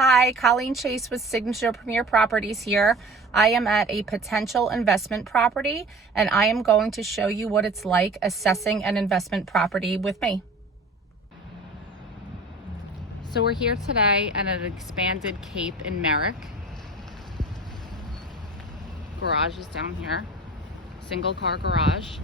Hi, Colleen Chase with Signature Premier Properties here. I am at a potential investment property and I am going to show you what it's like assessing an investment property with me. So we're here today at an expanded Cape in Merrick. Garage is down here, single car garage.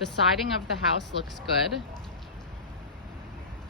The siding of the house looks good.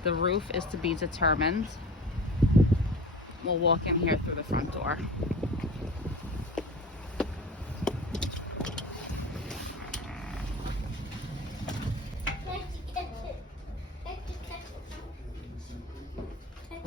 The roof is to be determined. We'll walk in here through the front door.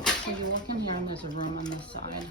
So you walk in here and there's a room on this side.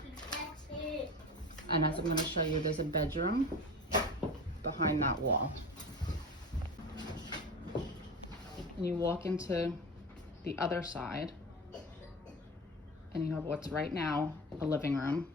And as I'm going to show you, there's a bedroom behind that wall. And you walk into the other side and you have what's right now a living room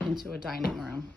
into a dining room.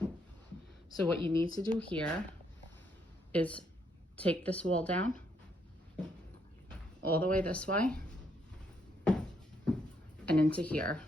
So what you need to do here is take this wall down all the way this way and into here.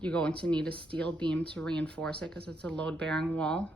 You're going to need a steel beam to reinforce it because it's a load-bearing wall.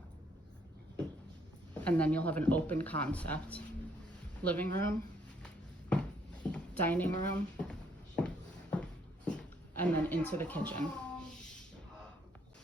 And then you'll have an open concept. Living room, dining room, and then into the kitchen.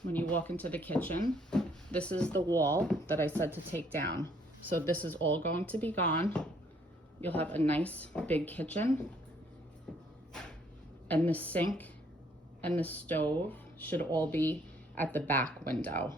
When you walk into the kitchen, this is the wall that I said to take down. So this is all going to be gone. You'll have a nice big kitchen, and the sink and the stove should all be at the back window.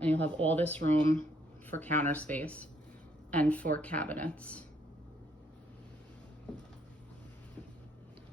And you'll have all this room for counter space and for cabinets.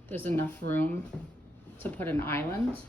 There's enough room to put an island.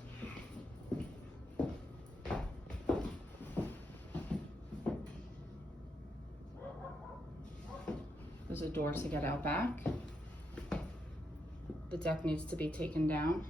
There's a door to get out back. The deck needs to be taken down.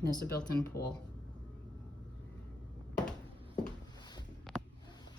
And there's a built-in pool.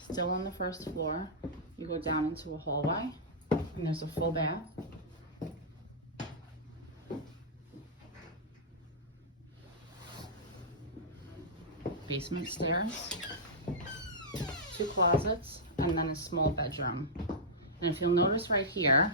Still on the first floor, you go down into a hallway, and there's a full bath. Basement stairs, 2 closets, and then a small bedroom. And if you'll notice right here,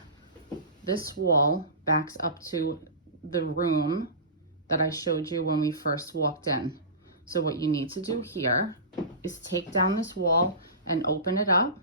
this wall backs up to the room that I showed you when we first walked in. So what you need to do here is take down this wall and open it up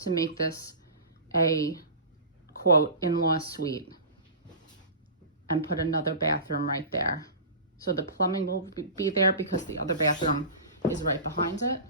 to make this a, quote, in-law suite, and put another bathroom right there. So the plumbing will be there because the other bathroom is right behind it.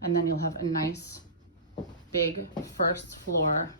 And then you'll have a nice big first floor,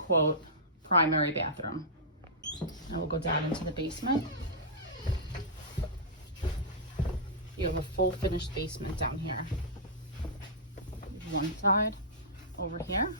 quote, primary bathroom. Now we'll go down into the basement. You have a full finished basement down here. One side over here.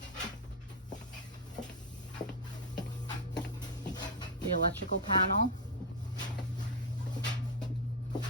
The electrical panel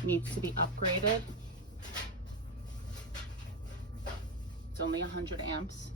needs to be upgraded. It's only 100 amps.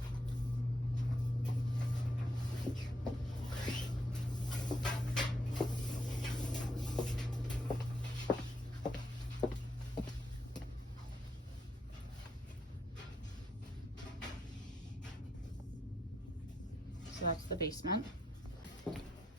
So that's the basement.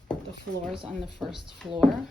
The floors on the first floor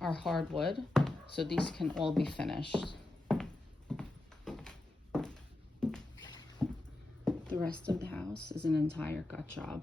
are hardwood, so these can all be finished. The rest of the house is an entire gut job.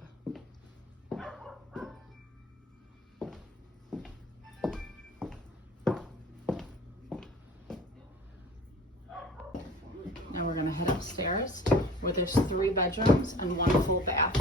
Now we're gonna head upstairs where there's 3 bedrooms and 1 full bath.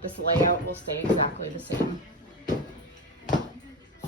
This layout will stay exactly the same.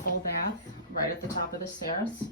Full bath right at the top of the stairs.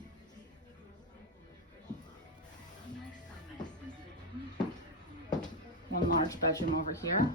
One large bedroom over here.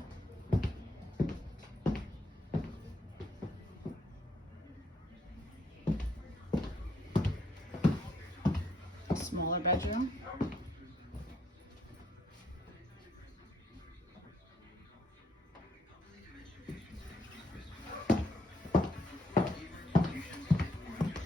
smaller bedroom.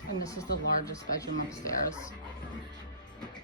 And this is the largest bedroom upstairs.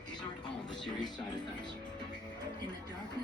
These aren't all the serious side effects.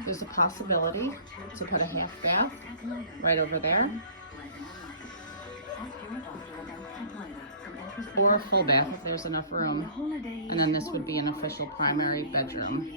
There's a possibility to put a half bath right over there, or a full bath if there's enough room. And then this would be an official primary bedroom.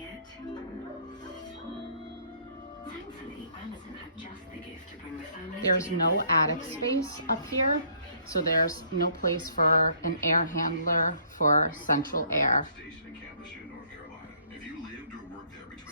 There's no attic space up here, so there's no place for an air handler for central air.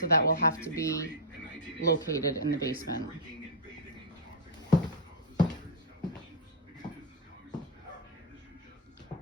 So that will have to be located in the basement.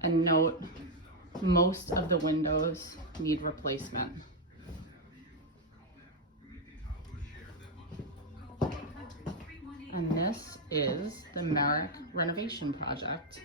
And note, most of the windows need replacement. And this is the Merrick renovation project.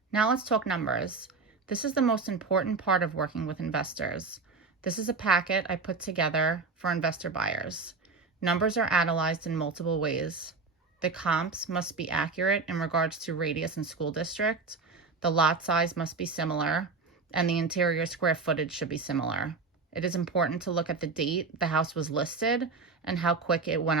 Now let's talk numbers. This is the most important part of working with investors. This is a packet I put together for investor buyers. Numbers are analyzed in multiple ways. The comps must be accurate in regards to radius and school district. The lot size must be similar, and the interior square footage should be similar. It is important to look at the date the house was listed and how quick it went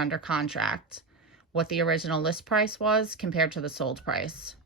under contract, what the original list price was compared to the sold price.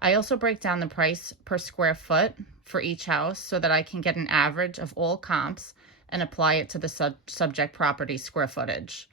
I also break down the price per square foot for each house so that I can get an average of all comps and apply it to the subject property square footage.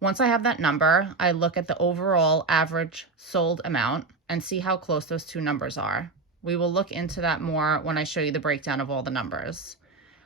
Once I have that number, I look at the overall average sold amount and see how close those two numbers are. We will look into that more when I show you the breakdown of all the numbers.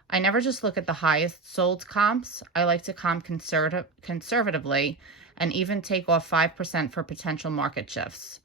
I never just look at the highest sold comps. I like to comp conservatively and even take off 5% for potential market shifts.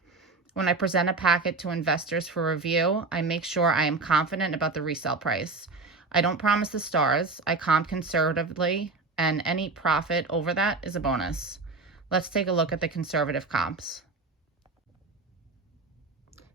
When I present a packet to investors for review, I make sure I am confident about the resale price. I don't promise the stars. I comp conservatively, and any profit over that is a bonus. Let's take a look at the conservative comps.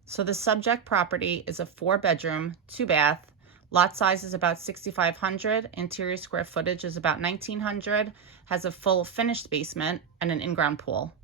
So the subject property is a 4-bedroom, 2-bath. Lot size is about 6,500. Interior square footage is about 1,900. Has a full finished basement and an in-ground pool.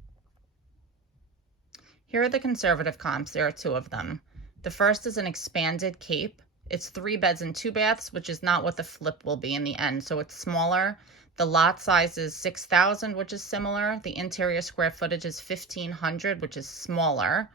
Here are the conservative comps. There are 2 of them. The first is an expanded cape. It's 3 beds and 2 baths, which is not what the flip will be in the end. So it's smaller. The lot size is 6,000, which is similar. The interior square footage is 1,500, which is smaller.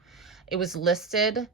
It was listed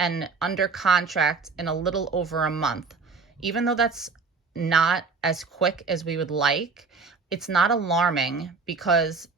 and under contract in a little over a month. Even though that's not as quick as we would like, it's not alarming because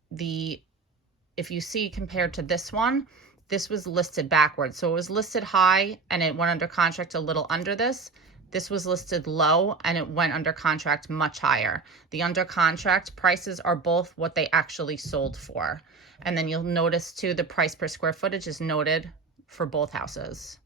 if you see compared to this one, this was listed backwards. So it was listed high and it went under contract a little under this. This was listed low and it went under contract much higher. The under contract prices are both what they actually sold for. And then you'll notice too, the price per square footage is noted for both houses.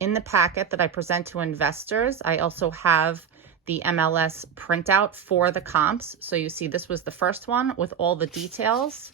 In the packet that I present to investors, I also have the MLS printout for the comps. So you see this was the first one with all the details,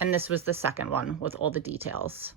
and this was the second one with all the details.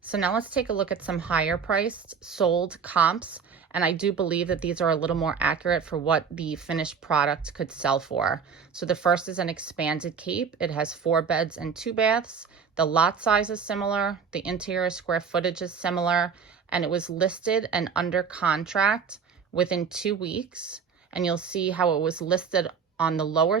So now let's take a look at some higher priced sold comps. And I do believe that these are a little more accurate for what the finished product could sell for. So the first is an expanded cape. It has 4 beds and 2 baths. The lot size is similar. The interior square footage is similar. And it was listed and under contract within 2 weeks. And you'll see how it was listed on the lower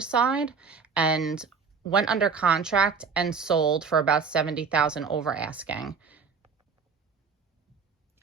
side and went under contract and sold for about $70,000 over asking.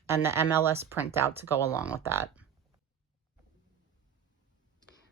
And the MLS printout to go along with that.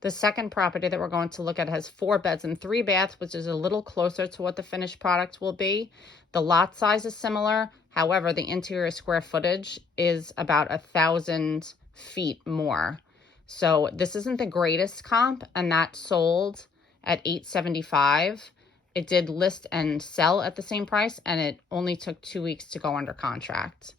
The second property that we're going to look at has 4 beds and 3 baths, which is a little closer to what the finished product will be. The lot size is similar. However, the interior square footage is about 1,000 feet more. So this isn't the greatest comp, and that sold at $875. It did list and sell at the same price, and it only took 2 weeks to go under contract.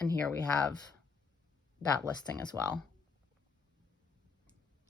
And here we have that listing as well.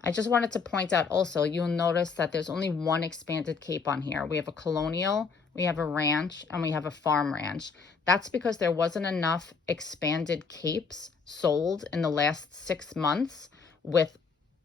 I just wanted to point out also, you'll notice that there's only one expanded cape on here. We have a colonial, we have a ranch, and we have a farm ranch. That's because there wasn't enough expanded capes sold in the last 6 months with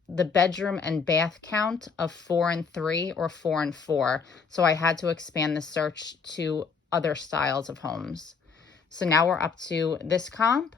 the bedroom and bath count of 4 and 3 or 4 and 4. So I had to expand the search to other styles of homes. So now we're up to this comp.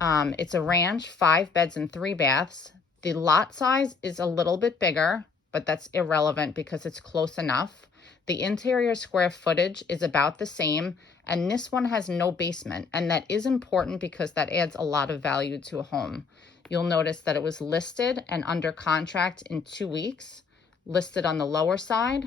It's a ranch, 5 beds and 3 baths. The lot size is a little bit bigger, but that's irrelevant because it's close enough. The interior square footage is about the same, and this one has no basement, and that is important because that adds a lot of value to a home. You'll notice that it was listed and under contract in 2 weeks, listed on the lower side,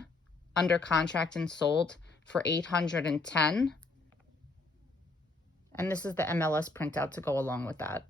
under contract and sold for $810. And this is the MLS printout to go along with that.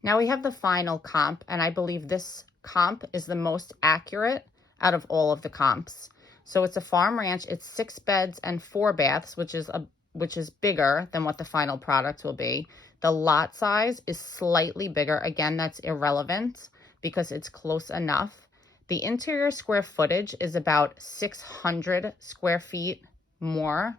Now we have the final comp, and I believe this comp is the most accurate out of all of the comps. So it's a farm ranch. It's 6 beds and 4 baths, which is bigger than what the final product will be. The lot size is slightly bigger. Again, that's irrelevant because it's close enough. The interior square footage is about 600 square feet more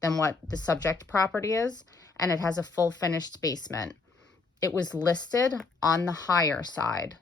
than what the subject property is, and it has a full finished basement. It was listed on the higher side.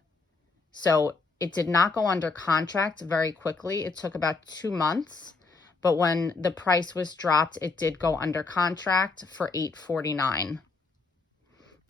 So it did not go under contract very quickly. It took about 2 months, but when the price was dropped, it did go under contract for $849.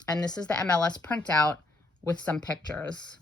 And this is the MLS printout with some pictures.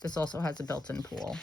This also has a built-in pool.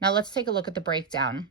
Now let's take a look at the breakdown.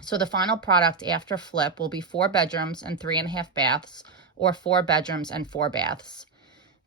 So the final product after flip will be 4 bedrooms and 3.5 baths, or 4 bedrooms and 4 baths.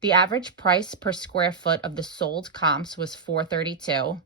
The average price per square foot of the sold comps was $432.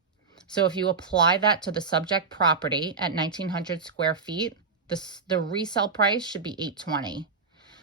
So if you apply that to the subject property at 1,900 square feet, the resale price should be $820.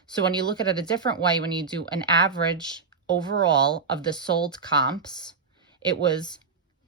So when you look at it a different way, when you do an average overall of the sold comps, it was,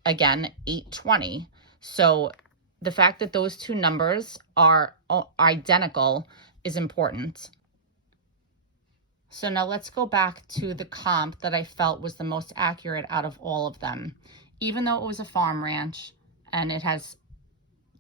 again, $820. So the fact that those two numbers are identical is important. So now let's go back to the comp that I felt was the most accurate out of all of them. Even though it was a farm ranch and it has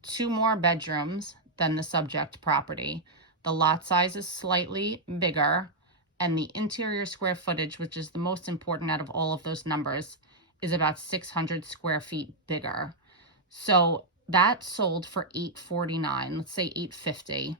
2 more bedrooms than the subject property, the lot size is slightly bigger, and the interior square footage, which is the most important out of all of those numbers, is about 600 square feet bigger. So that sold for $849, let's say $850.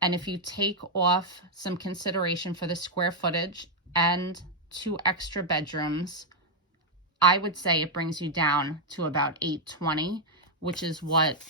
And if you take off some consideration for the square footage and 2 extra bedrooms, I would say it brings you down to about $820, which is what,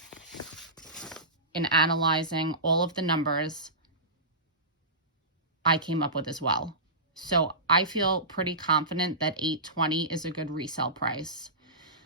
in analyzing all of the numbers, I came up with as well. So I feel pretty confident that $820 is a good resale price.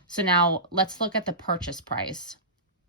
So now let's look at the purchase price.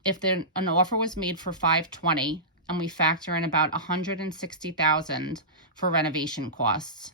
If an offer was made for $520 and we factor in about $160,000 for renovation costs,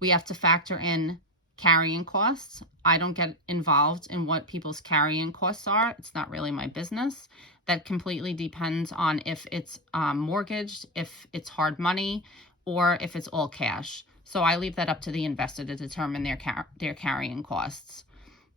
we have to factor in carrying costs. I don't get involved in what people's carrying costs are. It's not really my business. That completely depends on if it's mortgaged, if it's hard money, or if it's all cash. So I leave that up to the investor to determine their carrying costs.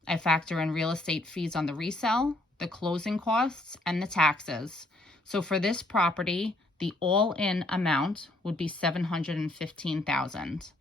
I factor in real estate fees on the resale, the closing costs, and the taxes. So for this property, the all-in amount would be $715,000.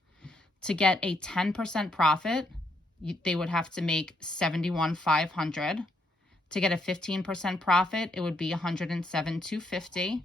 To get a 10% profit, they would have to make $71,500. To get a 15% profit, it would be $107,250,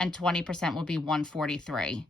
and 20% would be $143.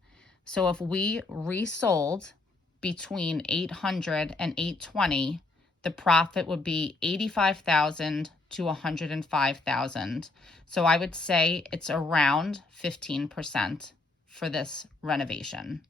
So if we resold between $800 and $820, the profit would be $85,000 to $105,000. So I would say it's around 15% for this renovation.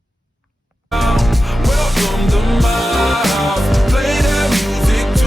Welcome to my house. Play that music too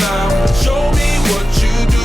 loud. Show me what you do.